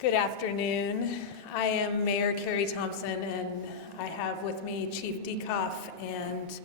Good afternoon. I am Mayor Carrie Thompson, and I have with me Chief Dekoff and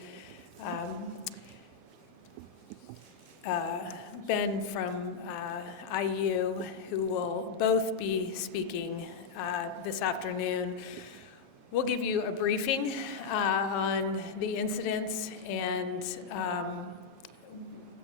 Ben from IU, who will both be speaking this afternoon. We'll give you a briefing on the incidents and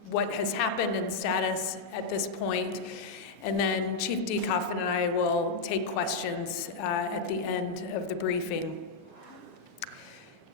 what has happened and status at this point. And then Chief Dekoff and I will take questions at the end of the briefing.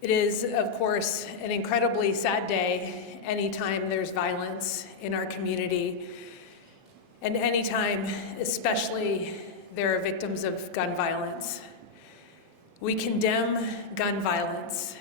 It is, of course, an incredibly sad day anytime there's violence in our community, and anytime, especially, there are victims of gun violence. We condemn gun violence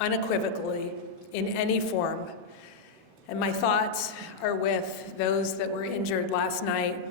unequivocally in any form, and my thoughts are with those that were injured last night.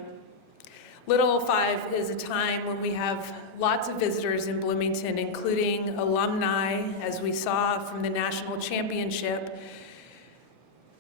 Little 5 is a time when we have lots of visitors in Bloomington, including alumni, as we saw from the national championship.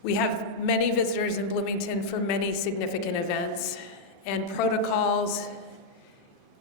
We have many visitors in Bloomington for many significant events and protocols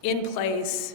in place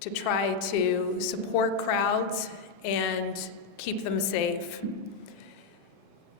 to try to support crowds and keep them safe.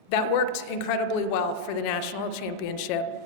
That worked incredibly well for the national championship.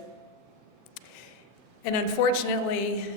And unfortunately,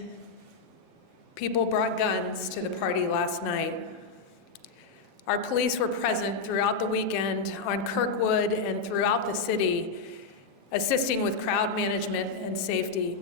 people brought guns to the party last night. Our police were present throughout the weekend on Kirkwood and throughout the city, assisting with crowd management and safety.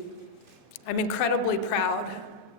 I'm incredibly proud,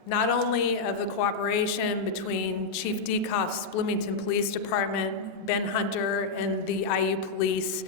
not only of the cooperation between Chief Dekoff's Bloomington Police Department, Ben Hunter, and the IU Police,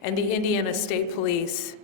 and the Indiana State Police,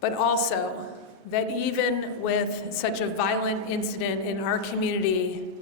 but also that even with such a violent incident in our community,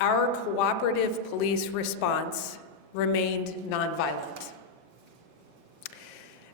our cooperative police response remained nonviolent.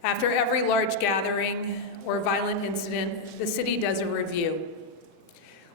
After every large gathering or violent incident, the city does a review.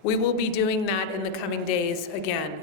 We will be doing that in the coming days again,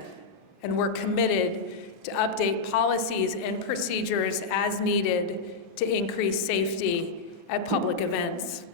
and we're committed to update policies and procedures as needed to increase safety at public events.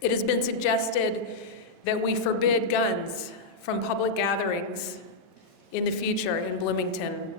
It has been suggested that we forbid guns from public gatherings in the future in Bloomington.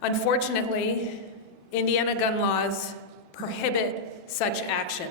Unfortunately, Indiana gun laws prohibit such action.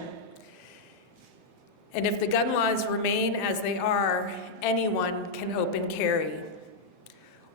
And if the gun laws remain as they are, anyone can open carry.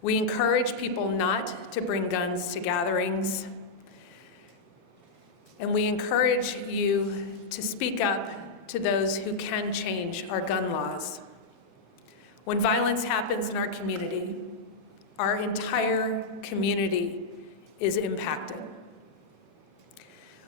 We encourage people not to bring guns to gatherings, and we encourage you to speak up to those who can change our gun laws. When violence happens in our community, our entire community is impacted.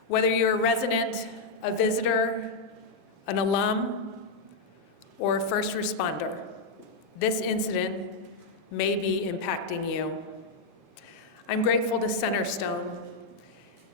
Whether you're a resident, a visitor, an alum, or a first responder, this incident may be impacting you. I'm grateful to Centerstone,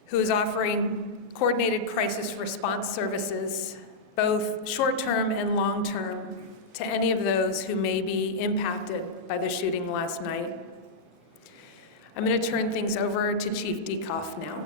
who is offering coordinated crisis response services, both short-term and long-term, to any of those who may be impacted by the shooting last night. I'm going to turn things over to Chief Dekoff now.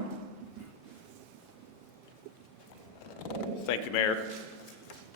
Thank you, Mayor.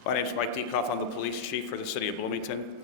My name is Mike Dekoff. I'm the police chief for the city of Bloomington.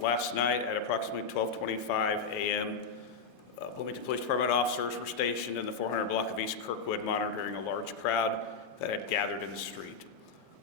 Last night at approximately 12:25 a.m., Bloomington Police Department officers were stationed in the 400 block of East Kirkwood monitoring a large crowd that had gathered in the street.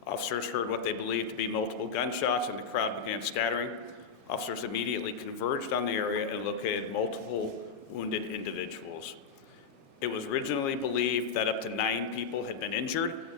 Officers heard what they believed to be multiple gunshots, and the crowd began scattering. Officers immediately converged on the area and located multiple wounded individuals. It was originally believed that up to 9 people had been injured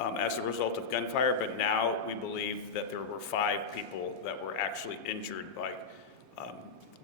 as a result of gunfire, but now we believe that there were 5 people that were actually injured by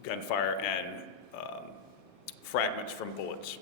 gunfire and fragments from bullets.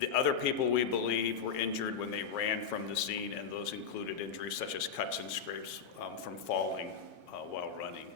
The other people we believe were injured when they ran from the scene, and those included injuries such as cuts and scrapes from falling while running.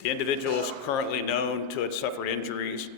The individuals currently known to have suffered injuries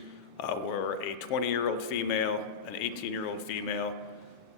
were a 20-year-old female, an 18-year-old female,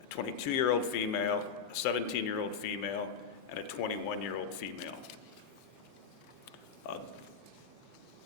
a 22-year-old female, a 17-year-old female, and a 21-year-old female.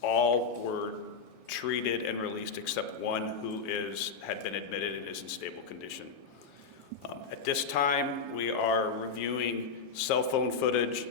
All were treated and released except one who had been admitted and is in stable condition. At this time, we are reviewing cell phone footage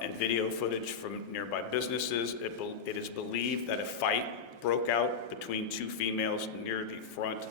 and video footage from nearby businesses. It is believed that a fight broke out between two females near the front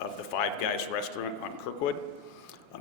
of the Five Guys restaurant on Kirkwood.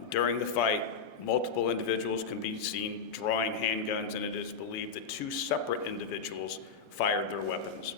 During the fight, multiple individuals can be seen drawing handguns, and it is believed that two separate individuals fired their weapons.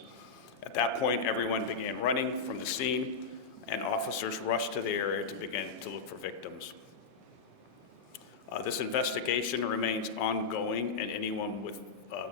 At that point, everyone began running from the scene, and officers rushed to the area to begin to look for victims. This investigation remains ongoing, and anyone with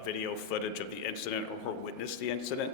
video footage of the incident or who witnessed the incident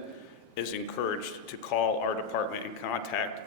is encouraged to call our department and contact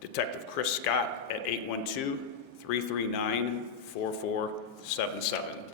Detective Chris Scott at 812-339-4477.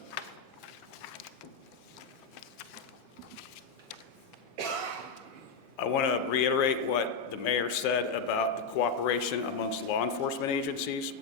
I want to reiterate what the mayor said about the cooperation amongst law enforcement agencies.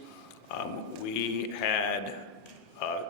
We had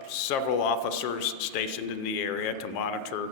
several officers stationed in the area to monitor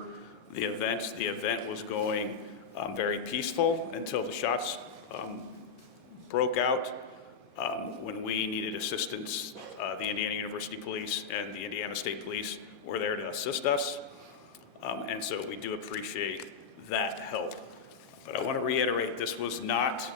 the events. The event was going very peaceful until the shots broke out. When we needed assistance, the Indiana University Police and the Indiana State Police were there to assist us. And so we do appreciate that help. But I want to reiterate, this was not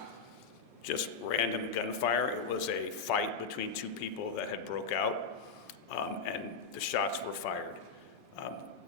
just random gunfire. It was a fight between two people that had broke out, and the shots were fired.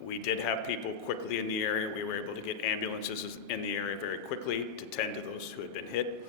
We did have people quickly in the area. We were able to get ambulances in the area very quickly to tend to those who had been hit.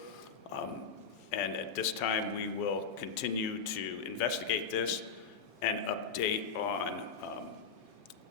And at this time, we will continue to investigate this and update on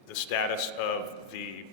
the status of the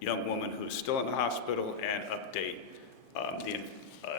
young woman who's still in the hospital and update the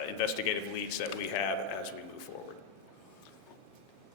investigative leads that we have as we move forward.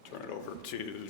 Turn it over to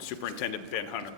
Superintendent Ben Hunter.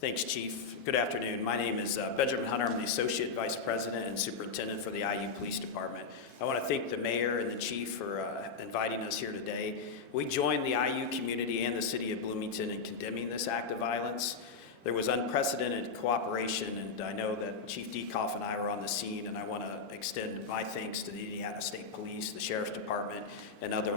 Thanks, Chief. Good afternoon. My name is Benjamin Hunter. I'm the Associate Vice President and Superintendent for the IU Police Department. I want to thank the Mayor and the Chief for inviting us here today. We joined the IU community and the City of Bloomington in condemning this act of violence. There was unprecedented cooperation, and I know that Chief Dekoff and I were on the scene, and I want to extend my thanks to the Indiana State Police, the Sheriff's Department, and other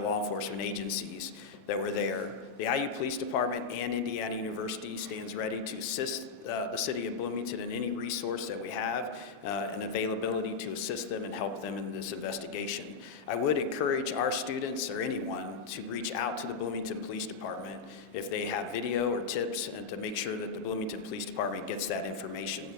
law enforcement agencies that were there. The IU Police Department and Indiana University stands ready to assist the City of Bloomington in any resource that we have and availability to assist them and help them in this investigation. I would encourage our students or anyone to reach out to the Bloomington Police Department if they have video or tips, and to make sure that the Bloomington Police Department gets that information.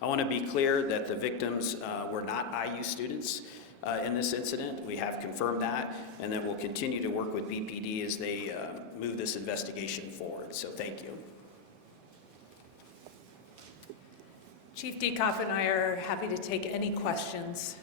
I want to be clear that the victims were not IU students in this incident. We have confirmed that, and that we'll continue to work with BPD as they move this investigation forward. So thank you. Chief Dekoff and I are happy to take any questions.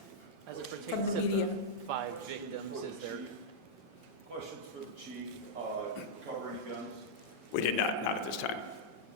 As it From pertains the to media. the 5 victims, is there? Questions for the chief, cover any guns? We did not at this time.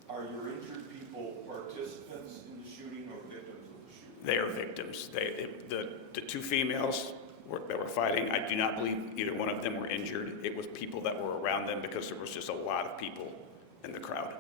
Are your injured people participants in the shooting or victims of the shooting? They are victims. The two females that were fighting, I do not believe either one of them were injured. It was people that were around them because there was just a lot of people in the crowd.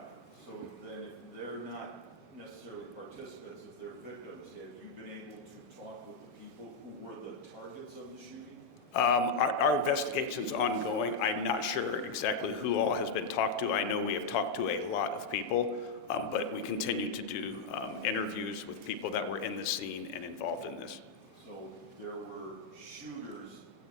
So then if they're not necessarily participants, if they're victims, have you been able to talk with the people who were the targets of the shooting? Our investigation's ongoing. I'm not sure exactly who all has been talked to. I know we have talked to a lot of people, but we continue to do interviews with people that were in the scene and involved in this. So there were shooters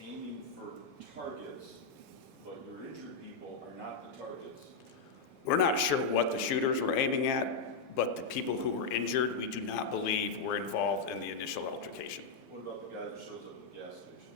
aiming for targets, but your injured people are not the targets. We're not sure what the shooters were aiming at, but the people who were injured, we do not believe were involved in the initial altercation. What about the guy that shows up at the gas station?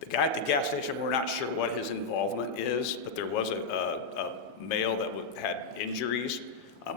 The guy at the gas station, we're not sure what his involvement is, but there was a male that had injuries.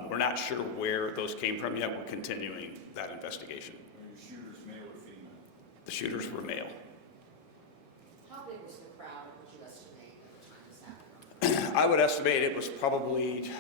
We're not sure where those came from yet. We're continuing that investigation. Are your shooters male or female? The shooters were male. How big was the crowd, would you estimate, at the time this happened? I would estimate it was probably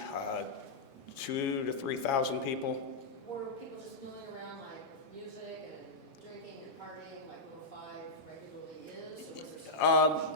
2,000 to 3,000 people. Or were people just milling around like with music and drinking and partying like Little Five regularly is? Or was there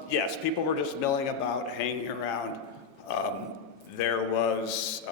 Yes, people were just milling about, hanging around. There was,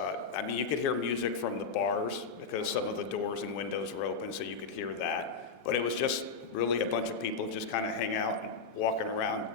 you could hear music from the bars because some of the doors and windows were open, so you could hear that. But it was just really a bunch of people just kind of hang out and walking around,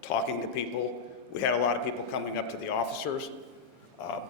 talking to people. We had a lot of people coming up to the officers,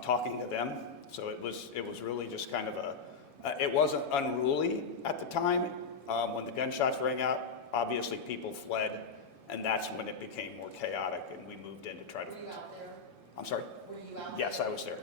talking to them. So it was really just kind of it wasn't unruly at the time. When the gunshots rang out, obviously people fled, and that's when it became more chaotic, and we moved in to try to. Were you out there? I'm sorry? Were you out there? Yes, I was there.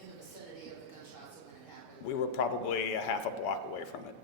In the vicinity of the gunshots when it happened? We were probably a half a block away from it.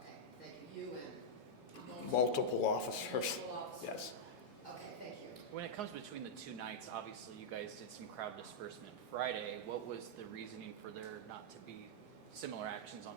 Okay, thank you. You and Multiple officers. multiple officers? Yes. Okay, thank you. When it comes between the two nights, obviously you guys did some crowd dispersement Friday. What was the reasoning for there not to be similar actions on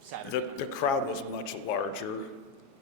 Saturday? The crowd was much larger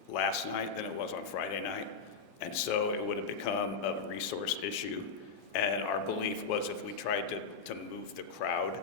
last night than it was on Friday night, and so it would have become a resource issue. And our belief was if we tried to move the crowd,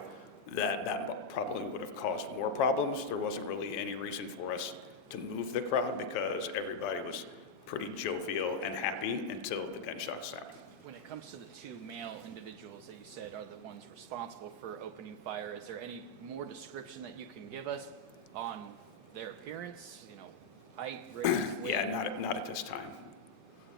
that probably would have caused more problems. There wasn't really any reason for us to move the crowd because everybody was pretty jovial and happy until the gunshots happened. When it comes to the two male individuals that you said are the ones responsible for opening fire, is there any more description that you can give us on their appearance? You know, height, race, weight? Yeah, not at this time.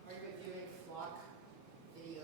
Are you reviewing flock video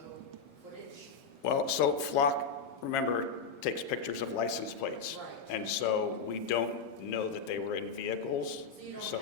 footage? Well, so Flock, remember, takes pictures of license plates. Right. And so we don't know that they were in vehicles. So you don't have,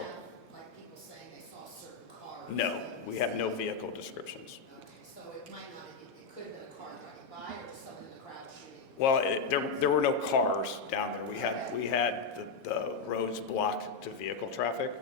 like, people saying they saw certain cars? No, we have no vehicle descriptions. Okay, so it might not, it could have been a car driving by or just someone in the crowd shooting? Well, there were no cars down there. We had the roads blocked to vehicle traffic.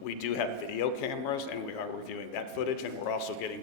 We do have video cameras, and we are reviewing that footage, and we're also getting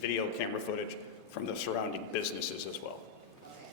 video camera footage from the surrounding businesses as well. Okay.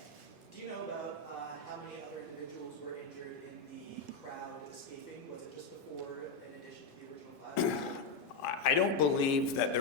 Do you know about how many other individuals were injured in the crowd escaping? Was it just before, in addition to the original five? I don't believe that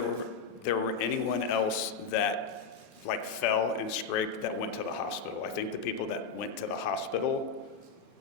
there were anyone else that like fell and scraped that went to the hospital. I think the people that went to the hospital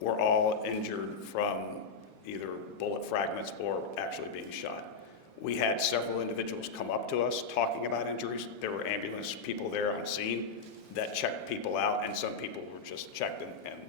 were all injured from either bullet fragments or actually being shot. We had several individuals come up to us talking about injuries. There were ambulance people there on scene that checked people out, and some people were just checked and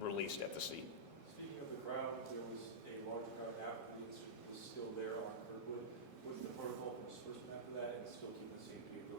released at the scene. Speaking of the crowd, there was a large crowd after the incident was still there on Kirkwood. What's the protocol for dispersement after that and still keep the same people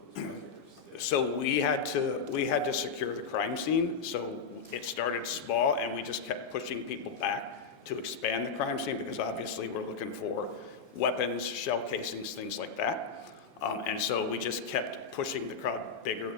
as So we had to secure the crime scene. So it started small, and we just kept pushing people back to expand the crime scene because obviously we're looking for weapons, shell casings, things like that. And so we just kept pushing the crowd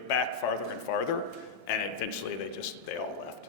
back farther and farther, and eventually they all left.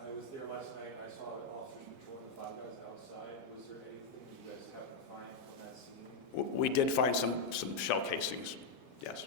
I was there last night. I saw officers patrolling the five guys outside. Was there anything you guys happened to find on that scene? We did find some shell casings, yes.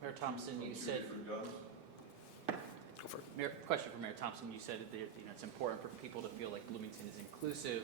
Mayor Thompson, you said, Go for it. question for Mayor Thompson, you said that it's important for people to feel like Bloomington is inclusive,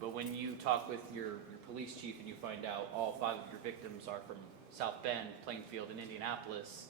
but when you talk with your police chief and you find out all 5 of your victims are from South Bend, Plainfield, and Indianapolis,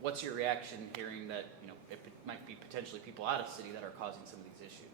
what's your reaction hearing that it might be potentially people out of city that are causing some of these issues?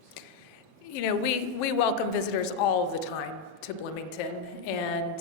We welcome visitors all the time to Bloomington, and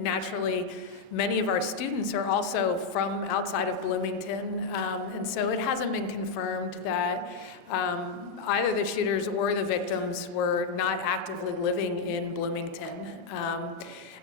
naturally, many of our students are also from outside of Bloomington, and so it hasn't been confirmed that either the shooters or the victims were not actively living in Bloomington.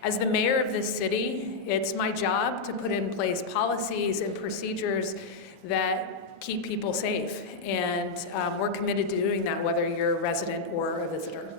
As the mayor of this city, it's my job to put in place policies and procedures that keep people safe, and we're committed to doing that whether you're a resident or a visitor.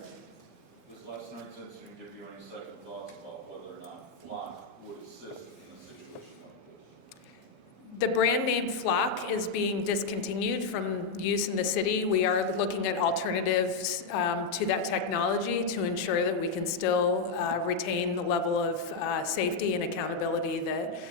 Does last night's incident give you any second thoughts about whether or not Flock would assist in a situation like this? The brand name Flock is being discontinued from use in the city. We are looking at alternatives to that technology to ensure that we can still retain the level of safety and accountability that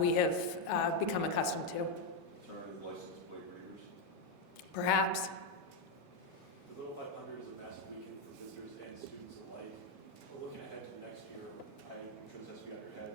we have become accustomed to. Alternative license plate readers? Perhaps. The Little 500 is a massive weekend for visitors and students alike. We're looking ahead to next year. I'm sure this has to be on your head.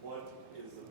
What is the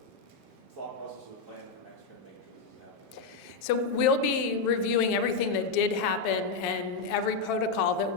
thought process of the plan for next year to make sure this is happening? So we'll be reviewing everything that did happen and every protocol that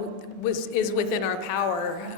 is within our power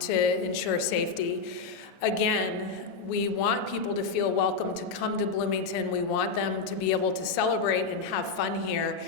to ensure safety. Again, we want people to feel welcome to come to Bloomington. We want them to be able to celebrate and have fun here.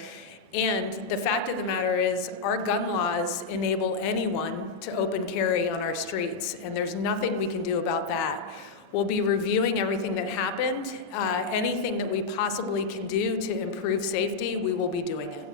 And the fact of the matter is, our gun laws enable anyone to open carry on our streets, and there's nothing we can do about that. We'll be reviewing everything that happened. Anything that we possibly can do to improve safety, we will be doing it.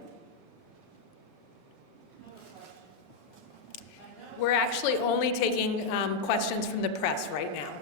We're actually only taking questions from the press right now.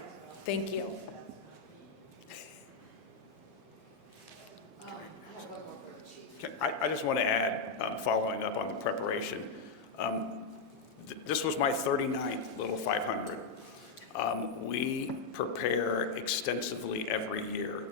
Thank you. I have one more for the chief. I just want to add, following up on the preparation, this was my 39th Little 500. We prepare extensively every year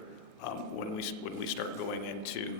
when we start going into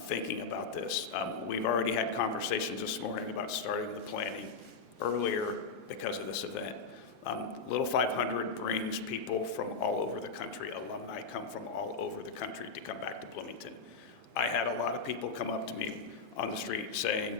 thinking about this. We've already had conversations this morning about starting the planning earlier because of this event. Little 500 brings people from all over the country. Alumni come from all over the country to come back to Bloomington. I had a lot of people come up to me on the street saying,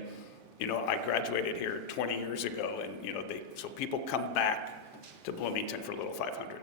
you know, I graduated here 20 years ago, and you know, so people come back to Bloomington for Little 500.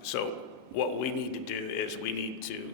So what we need to do is we need to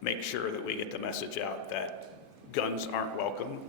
make sure that we get the message out that guns aren't welcome,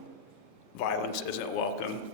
violence isn't welcome,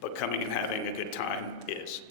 but coming and having a good time is.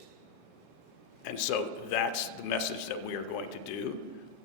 And so that's the message that we are going to do.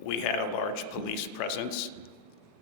We had a large police presence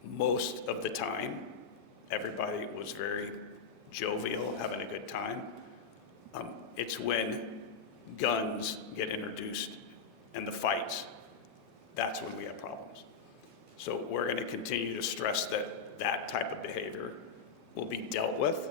most of the time. Everybody was very jovial, having a good time. It's when guns get introduced and the fights, that's when we have problems. So we're going to continue to stress that that type of behavior will be dealt with,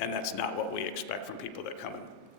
and that's not what we expect from people that come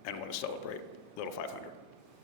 and want to celebrate Little 500.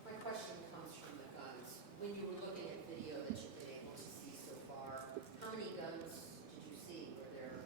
My question comes from the guns. When you were looking at video that you've been able to see so far, how many guns did you see? Were there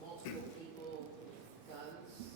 multiple people with guns?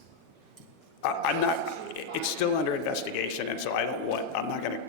I'm not, it's still under investigation, and so I'm not going to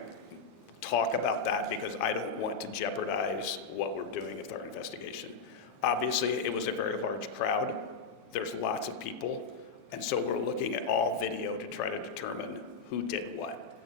talk about that because I don't want to jeopardize what we're doing with our investigation. Obviously, it was a very large crowd. There's lots of people, and so we're looking at all video to try to determine who did what.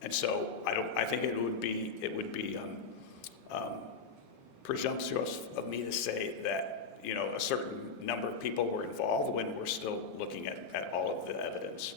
And so I think it would be presumptuous of me to say that, you know, a certain number of people were involved when we're still looking at all of the evidence.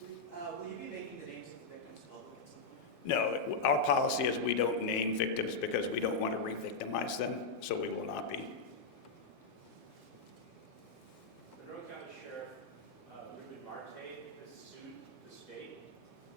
Will you be making the names of the victims public at some point? No, our policy is we don't name victims because we don't want to re-victimize them, so we will not be. Monroe County Sheriff Ruben Marte has sued the state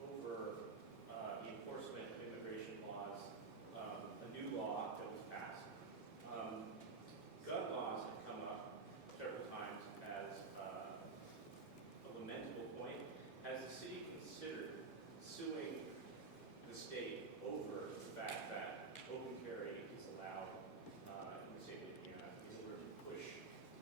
over the enforcement of immigration laws, a new law that was passed. Gun laws have come up several times as a lamentable point. Has the city considered suing the state over the fact that open carry is allowed in the state of Indiana in order to push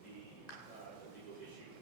the legal issue?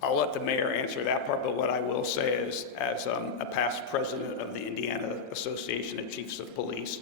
I'll let the mayor answer that part, but what I will say is, as a past president of the Indiana Association of Chiefs of Police,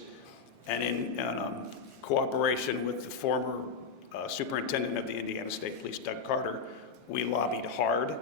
and in cooperation with the former superintendent of the Indiana State Police, Doug Carter, we lobbied hard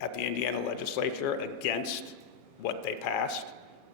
at the Indiana legislature against what they passed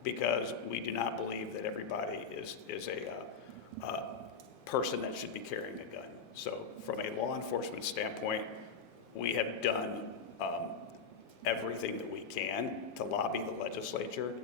because we do not believe that everybody is a person that should be carrying a gun. So from a law enforcement standpoint, we have done everything that we can to lobby the legislature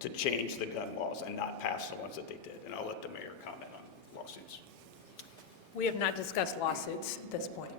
to change the gun laws and not pass the ones that they did. And I'll let the mayor comment on lawsuits. We have not discussed lawsuits at this point.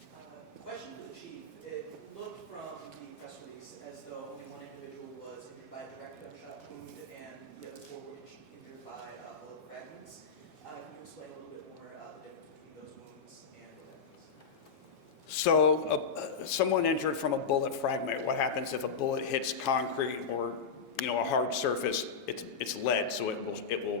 Question for the chief. It looked from the press release as though only one individual was injured by a direct gunshot wound and the other four were injured by bullet fragments. Can you explain a little bit more the difference between those wounds and what that means? So someone injured from a bullet fragment, what happens if a bullet hits concrete or, you know, a hard surface? It's lead, so it will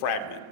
fragment.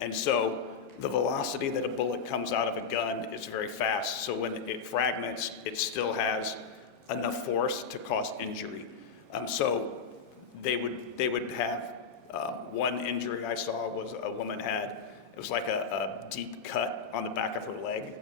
And so the velocity that a bullet comes out of a gun is very fast. So when it fragments, it still has enough force to cause injury. So they would have one injury I saw was a woman had, it was like a deep cut on the back of her leg.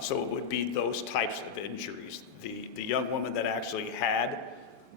So it would be those types of injuries. The young woman that actually had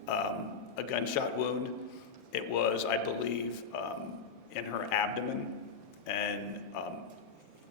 a gunshot wound, it was, I believe, in her abdomen, and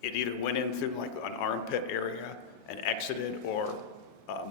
it either went in through like an armpit area and exited, or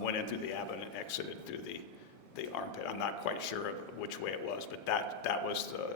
went in through the abdomen and exited through the armpit. I'm not quite sure of which way it was, but that was the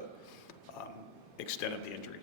extent of the injury.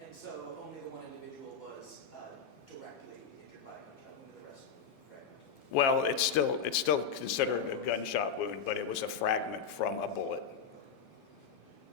And so only the one individual was directly injured by a gunshot wound, and the rest fragmented. Well, it's still considered a gunshot wound, but it was a fragment from a bullet.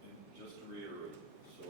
And just to reiterate, so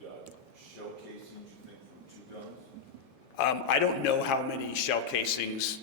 you've got shell casings, you think, from 2 guns? I don't know how many shell casings.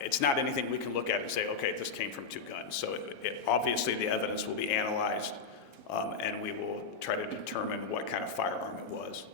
It's not anything we can look at and say, okay, this came from 2 guns. So obviously the evidence will be analyzed, and we will try to determine what kind of firearm it was.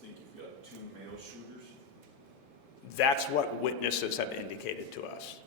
I think you've got 2 male shooters, That's what witnesses have indicated to us.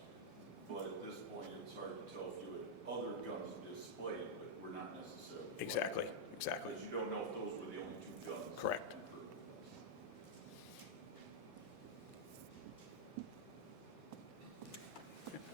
but at this point, it's hard to tell if you had other guns displayed, but we're not necessarily. Exactly. Because you don't know if those were the only 2 guns. Correct.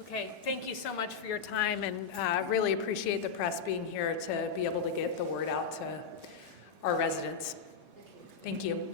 Okay, thank you so much for your time, and really appreciate the press being here to be able to get the word out to our residents. Thank you.